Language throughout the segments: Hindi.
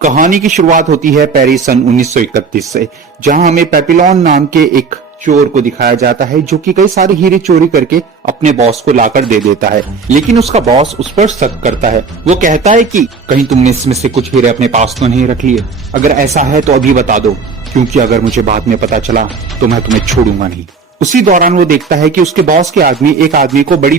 कहानी की शुरुआत होती है पेरिस सन 1931 से, जहां हमें पेपिलोन नाम के एक चोर को दिखाया जाता है जो कि कई सारे हीरे चोरी करके अपने बॉस को लाकर दे देता है। लेकिन उसका बॉस उस पर शक करता है। वो कहता है कि कहीं तुमने इसमें से कुछ हीरे अपने पास तो नहीं रख लिए? अगर ऐसा है तो अभी बता दो, क्योंकि अगर मुझे बाद में पता चला तो मैं तुम्हें छोड़ूंगा नहीं। उसी दौरान वो देखता है कि उसके बॉस के आदमी एक आदमी को बड़ी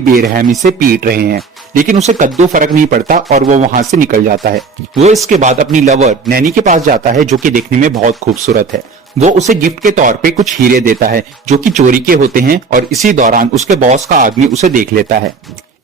बेरहमी से पीट रहे हैं, लेकिन उसे कद्दू फर्क नहीं पड़ता और वो वहां से निकल जाता है। वो इसके बाद अपनी लवर नैनी के पास जाता है जो कि देखने में बहुत खूबसूरत है। वो उसे गिफ्ट के तौर पे कुछ हीरे देता है जो कि चोरी के होते हैं, और इसी दौरान उसके बॉस का आदमी उसे देख लेता है।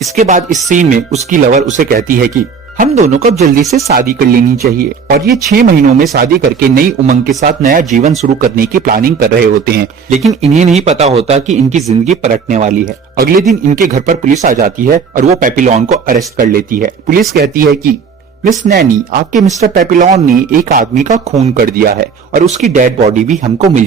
इसके बाद इस सीन में उसकी लवर उसे कहती है कि हम दोनों को जल्दी से शादी कर लेनी चाहिए, और ये 6 महीनों में शादी करके नई उमंग के साथ नया जीवन शुरू करने की प्लानिंग कर रहे होते हैं। लेकिन इन्हें नहीं पता होता कि इनकी जिंदगी पलटने वाली है। अगले दिन इनके घर पर पुलिस आ जाती है और वो पेपिलोन को अरेस्ट कर लेती है। पुलिस कहती है कि मिस नैनी, आपके मिस्टर पेपिलोन ने एक आदमी का खून कर दिया है और उसकी डेड बॉडी भी हमको मिल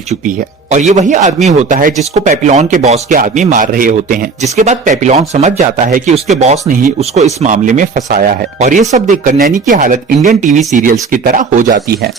चुकी है, और ये वही आदमी होता है जिसको पेपिलोन के बॉस के आदमी मार रहे होते हैं। जिसके बाद पेपिलोन समझ जाता है कि उसके बॉस ने ही उसको इस मामले में फंसाया है, और ये सब देखकर नैनी की हालत इंडियन टीवी सीरियल्स की तरह हो जाती है।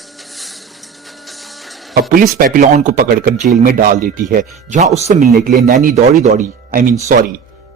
अब पुलिस पेपिलोन को पकड़कर जेल में डाल देती है, जहां उससे मिलने के लिए नैनी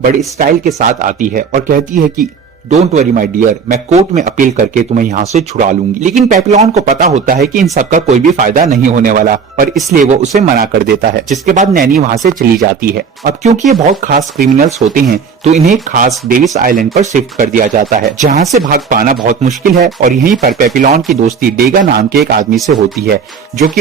बड़े स्टाइल के साथ आती है और कहती है कि डोंट वरी माय डियर, मैं कोर्ट में अपील करके तुम्हें यहाँ से छुड़ा लूंगी। लेकिन पेपिलोन को पता होता है कि इन सब का कोई भी फायदा नहीं होने वाला, और इसलिए वो उसे मना कर देता है। जिसके बाद नैनी वहाँ से चली जाती है। अब क्योंकि ये बहुत खास क्रिमिनल्स होते हैं तो इन्हें खास डेविस आइलैंड पर शिफ्ट कर दिया जाता है, जहाँ से भाग पाना बहुत मुश्किल है। और यहीं पर पेपिलोन की दोस्ती डेगा नाम के एक आदमी से होती है, जो कि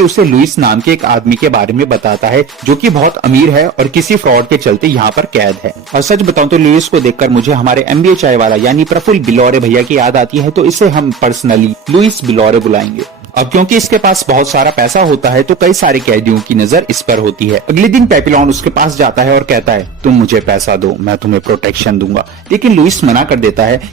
उसे लुइस नाम के एक आदमी के बारे में बताता है, जो कि बहुत अमीर है और किसी फ्रॉड के चलते यहाँ पर कैद है। और सच बताऊं तो लुइस को देखकर मुझे हमारे MBA चाय वाला यानी प्रफुल्ल बिलोरे भैया की याद आती है, तो इसे हम पर्सनली लुइस बिलोरे बुलाएंगे। अब क्योंकि इसके पास बहुत सारा पैसा होता है तो कई सारे कैदियों की नजर इस पर होती है। अगले दिन पेपिलोन उसके पास जाता है और कहता है तुम मुझे पैसा दो, मैं तुम्हें प्रोटेक्शन दूंगा। लेकिन लुइस मना कर देता है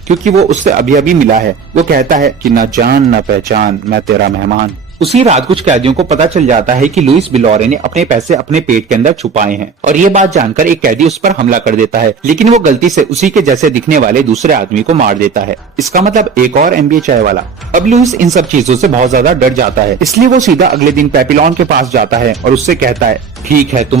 क्योंकि वो उससे अभी अभी मिला है। वो कहता है कि न जान न पहचान, मैं तेरा मेहमान। उसी रात कुछ कैदियों को पता चल जाता है कि लुइस बिलोरे ने अपने पैसे अपने पेट के अंदर छुपाए हैं, और ये बात जानकर एक कैदी उस पर हमला कर देता है। लेकिन वो गलती से उसी के जैसे दिखने वाले दूसरे आदमी को मार देता है। इसका मतलब एक और MBA चाय वाला। अब लुइस इन सब चीजों से बहुत ज्यादा डर जाता है, इसलिए वो सीधा अगले दिन पेपिलोन के पास जाता है और उससे कहता है ठीक है, तुम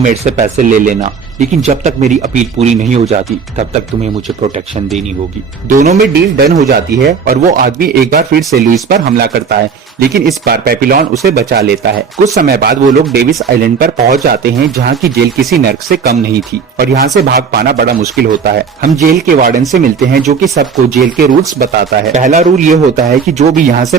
मेरे से पैसे ले लेना, लेकिन जब तक मेरी अपील पूरी नहीं हो जाती तब तक तुम्हें मुझे प्रोटेक्शन देनी होगी। दोनों में डील डन हो जाती है और वो आदमी एक बार फिर से लुइस पर हमला करता है, लेकिन इस बार पेपिलोन उसे बचा लेता है। कुछ समय बाद वो लोग डेविस आइलैंड पर पहुंच जाते हैं, जहां की जेल किसी नर्क से कम नहीं थी, और यहाँ से भाग पाना बड़ा मुश्किल होता है। हम जेल के वार्डन से मिलते हैं, जो कि सबको जेल के रूल्स बताता है। पहला रूल ये होता है कि जो भी यहाँ से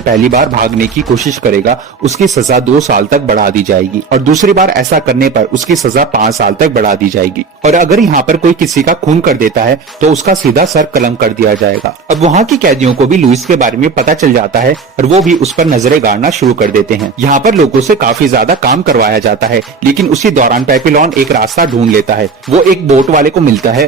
पहली बार भागने की कोशिश करेगा उसकी सजा 2 साल तक बढ़ा दी जाएगी, और दूसरी बार ऐसा करने पर उसकी सजा 5 साल तक बढ़ा दी जाएगी। और अगर यहाँ पर कोई किसी का खून कर देता है तो उसका सीधा सर कलम कर दिया जाएगा। अब वहाँ के कैदियों को भी लुइस के बारे में पता चल जाता है और वो भी उस पर नजरें गाड़ना शुरू कर देते हैं। यहाँ पर लोगों से काफी ज्यादा काम करवाया जाता है, लेकिन उसी दौरान पेपिलोन एक रास्ता ढूंढ लेता है। वो एक बोट वाले को मिलता है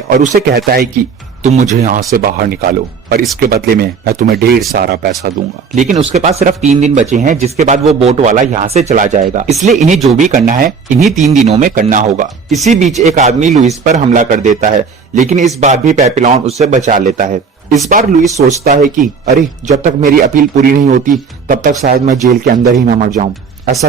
और उसे कहता है कि तुम मुझे यहाँ से बाहर निकालो और इसके बदले में मैं तुम्हें ढेर सारा पैसा दूंगा। लेकिन उसके पास सिर्फ 3 दिन बचे हैं, जिसके बाद वो बोट वाला यहाँ से चला जाएगा। इसलिए इन्हें जो भी करना है इन्हीं 3 दिनों में करना होगा। इसी बीच एक आदमी लुइस पर हमला कर देता है, लेकिन इस बार भी पेपिलोन उससे बचा लेता है। इस बार लुइस सोचता है कि अरे जब तक मेरी अपील पूरी नहीं होती तब तक शायद मैं जेल के अंदर ही न मर जाऊं। ऐसा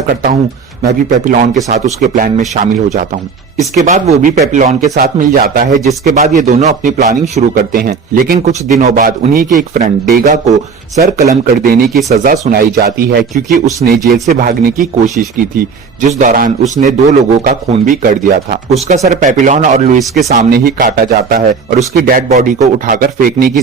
करता हूँ, मैं भी पेपिलोन के साथ उसके प्लान में शामिल हो जाता हूँ। इसके बाद वो भी पेपिलोन के साथ मिल जाता है, जिसके बाद ये दोनों अपनी प्लानिंग शुरू करते हैं। लेकिन कुछ दिनों बाद उन्हीं के एक फ्रेंड डेगा को सर कलम कर देने की सजा सुनाई जाती है, क्योंकि उसने जेल से भागने की कोशिश की थी, जिस दौरान उसने 2 लोगों का खून भी कर दिया था। उसका सर पेपिलोन और लुइस के सामने ही काटा जाता है और उसकी डेड बॉडी को उठाकर फेंकने की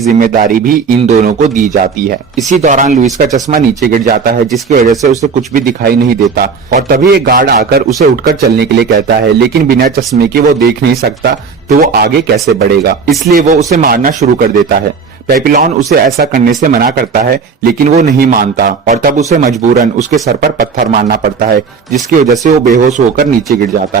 जिम्मेदारी भी इन दोनों को दी जाती है। इसी दौरान लुइस का चश्मा नीचे गिर जाता है, जिसकी वजह से उसे कुछ भी दिखाई नहीं देता, और तभी एक गार्ड आकर उसे उठकर चलने के लिए कहता है, लेकिन बिना चश्मे के वो देख नहीं सकता, तो वो आगे कैसे बढ़ेगा। इसलिए वो उसे मारना शुरू कर देता है। पेपिलोन उसे ऐसा करने से मना करता है, लेकिन वो नहीं मानता, और तब उसे मजबूरन उसके सर पर पत्थर मारना पड़ता है, जिसकी वजह से वो बेहोश होकर नीचे गिर जाता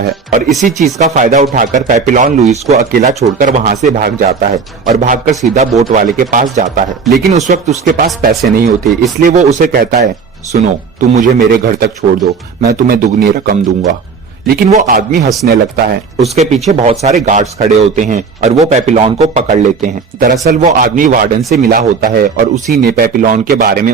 है। और इसी चीज का फायदा उठाकर पेपिलोन लुइस को अकेला छोड़कर वहां से भाग जाता है और भागकर सीधा बोट वाले के पास जाता है। लेकिन उस वक्त उसके पास पैसे नहीं होते, इसलिए वो उसे कहता है सुनो, तुम मुझे मेरे घर तक छोड़ दो, मैं तुम्हें दुगनी रकम दूंगा। लेकिन वो आदमी हंसने लगता है। उसके पीछे बहुत सारे गार्ड्स खड़े होते हैं और वो पेपिलॉन को पकड़ लेते हैं। दरअसल वो आदमी वार्डन से मिला होता है और उसी ने पेपिलॉन के बारे में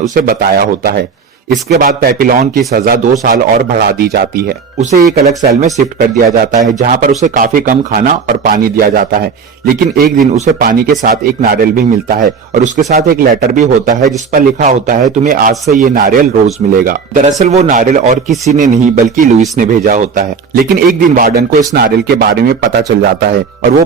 उसे बताया होता है। इसके बाद पेपिलॉन की सजा 2 साल और बढ़ा दी जाती है। उसे एक अलग सेल में शिफ्ट कर दिया जाता है जहां पर उसे काफी कम खाना और पानी दिया जाता है। लेकिन एक दिन उसे पानी के साथ एक नारियल भी मिलता है और उसके साथ एक लेटर भी होता है जिस पर लिखा होता है तुम्हें आज से ये नारियल रोज मिलेगा। दरअसल वो नारियल और किसी ने नहीं बल्कि लुइस ने भेजा होता है। लेकिन एक दिन वार्डन को इस नारियल के बारे में पता चल जाता है और वो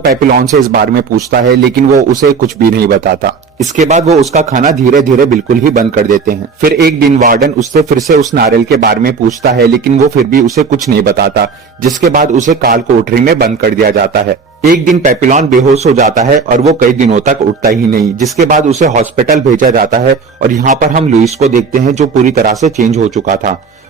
पेपिलॉन से इस बारे में पूछता है, लेकिन वो उसे कुछ भी नहीं बताता। इसके बाद वो उसका खाना धीरे धीरे बिल्कुल ही बंद कर देते हैं। फिर एक दिन वार्डन उससे फिर से उस नारियल के बारे में पूछता है, लेकिन वो फिर भी उसे कुछ नहीं बताता, जिसके बाद उसे काल कोठरी में बंद कर दिया जाता है। एक दिन पेपिलॉन बेहोश हो जाता है और वो कई दिनों तक उठता ही नहीं, जिसके बाद उसे हॉस्पिटल भेजा जाता है और यहाँ पर हम लुइस को देखते हैं जो पूरी तरह से चेंज हो चुका था।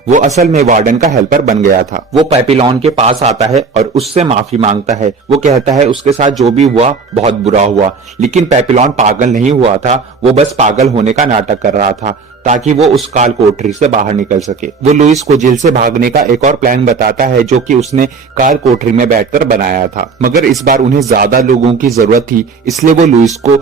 वो असल में वार्डन का हेल्पर बन गया था। वो पेपिलॉन के पास आता है और उससे माफी मांगता है। वो कहता है उसके साथ जो भी हुआ बहुत बुरा हुआ, लेकिन पेपिलॉन पागल नहीं हुआ था, वो बस पागल होने का नाटक कर रहा था ताकि वो उस काल कोठरी से बाहर निकल सके। वो लुइस को जेल से भागने का एक और प्लान बताता है जो कि उसने काल कोठरी में बैठकर बनाया था, मगर इस बार उन्हें ज्यादा लोगों की जरूरत थी, इसलिए वो लुइस को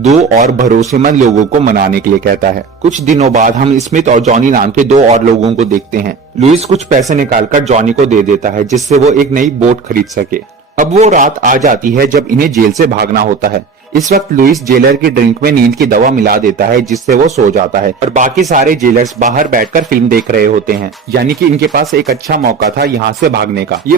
2 और भरोसेमंद लोगों को मनाने के लिए कहता है। कुछ दिनों बाद हम स्मिथ और जॉनी नाम के 2 और लोगों को देखते हैं। लुइस कुछ पैसे निकालकर जॉनी को दे देता है जिससे वो एक नई बोट खरीद सके। अब वो रात आ जाती है जब इन्हें जेल से भागना होता है। इस वक्त लुइस जेलर की ड्रिंक में नींद की दवा मिला देता है जिससे वो सो जाता है और बाकी सारे जेलर्स बाहर बैठकर फिल्म देख रहे होते हैं। यानी कि इनके पास एक अच्छा मौका था यहाँ से भागने का। ये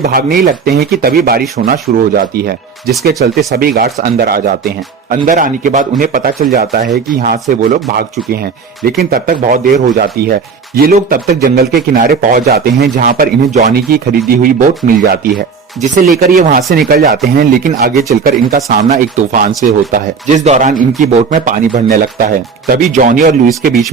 भागने ही लगते हैं कि तभी बारिश होना शुरू हो जाती है, जिसके चलते सभी गार्ड्स अंदर आ जाते हैं। अंदर आने के बाद उन्हें पता चल जाता है कि यहाँ से वो लोग भाग चुके हैं, लेकिन तब तक बहुत देर हो जाती है। ये लोग तब तक जंगल के किनारे पहुंच जाते हैं जहाँ पर इन्हें जॉनी की खरीदी हुई बोट मिल जाती है, जिसे लेकर ये वहां से निकल जाते हैं। लेकिन आगे चलकर इनका सामना एक तूफान से होता है, जिस दौरान इनकी बोट में पानी भरने लगता है। तभी जॉनी और लुइस के बीच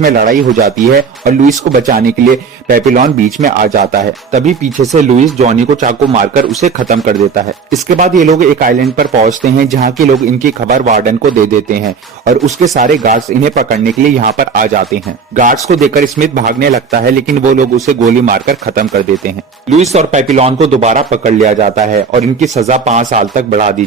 में लड़ाई हो जाती है और लुइस को बचाने के लिए पेपिलॉन बीच में आ जाता है। तभी पीछे से लुइस जॉनी को चाकू मारकर उसे खत्म कर देता है। इसके बाद ये लोग एक आइलैंड पर पहुंचते हैं जहाँ के लोग इनकी खबर वार्डन को दे देते हैं और उसके सारे गार्ड्स इन्हें पकड़ने के लिए यहाँ पर आ जाते हैं। गार्ड्स को देखकर स्मिथ भागने लगता है, लेकिन वो लोग उसे गोली मारकर खत्म कर देते हैं। लुइस और पेपिलॉन को दोबारा पकड़ लिया जाता है और इनकी सजा 5 साल तक बढ़ा दी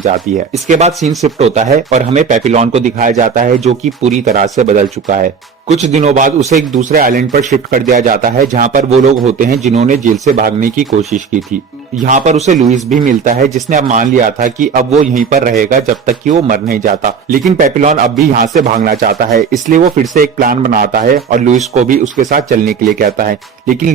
जाती है। इसके बाद सीन शिफ्ट होता है और हमें पेपिलॉन को दिखाया जाता है जो कि पूरी तरह से बदल चुका है। कुछ दिनों बाद उसे एक दूसरे आइलैंड पर शिफ्ट कर दिया जाता है जहाँ पर वो लोग होते हैं जिन्होंने जेल से भागने की कोशिश की थी। यहाँ पर उसे लुइस भी मिलता है जिसने अब मान लिया था कि अब वो यहीं पर रहेगा जब तक कि वो मर नहीं जाता। लेकिन पेपिलॉन अब भी यहाँ से भागना चाहता है, इसलिए वो फिर से एक प्लान बनाता है और लुइस को भी उसके साथ चलने के लिए कहता है, लेकिन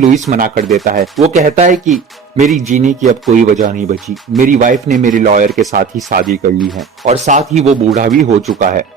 लुइस मना कर देता है। वो कहता है कि मेरी जीने की अब कोई वजह नहीं बची। मेरी वाइफ ने मेरे लॉयर के साथ ही शादी कर ली है और साथ ही वो बूढ़ा भी हो चुका है।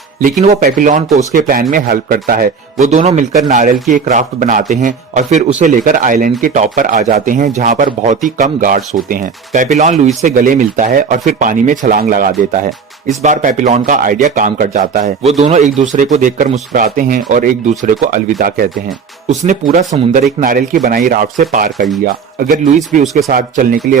लेकिन वो पेपिलॉन को उसके प्लान में हेल्प करता है। वो दोनों मिलकर नारियल की एक राफ्ट बनाते हैं और फिर उसे लेकर आइलैंड के टॉप पर आ जाते हैं जहाँ पर बहुत ही कम गार्ड्स होते हैं। पेपिलॉन लुइस से गले मिलता है और फिर पानी में छलांग लगा देता है। इस बार पेपिलॉन का आइडिया काम कर जाता है। वो दोनों एक दूसरे को देखकर मुस्कुराते हैं और एक दूसरे को अलविदा कहते हैं। उसने पूरा समुद्र एक नारियल की बनाई राफ्ट से पार कर लिया। अगर लुइस भी उसके साथ चलने के लिए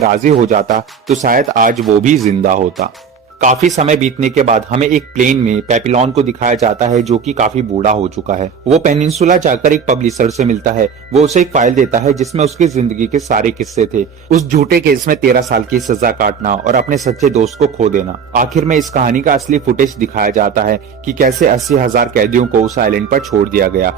राजी हो जाता तो शायद आज वो भी जिंदा होता। काफी समय बीतने के बाद हमें एक प्लेन में पेपिलॉन को दिखाया जाता है जो कि काफी बूढ़ा हो चुका है। वो पेनिनसुला जाकर एक पब्लिशर से मिलता है। वो उसे एक फाइल देता है जिसमें उसकी जिंदगी के सारे किस्से थे। उस झूठे केस में 13 साल की सजा काटना और अपने सच्चे दोस्त को खो देना। आखिर में इस कहानी का असली फुटेज दिखाया जाता है कि कैसे 80,000 कैदियों को उस आइलैंड पर छोड़ दिया गया,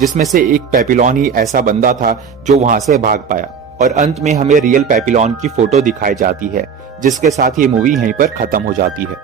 जिसमें से एक पेपिलॉन ही ऐसा बंदा था जो वहां से भाग पाया। और अंत में हमें रियल पेपिलॉन की फोटो दिखाई जाती है, जिसके साथ ये मूवी यहीं पर खत्म हो जाती है।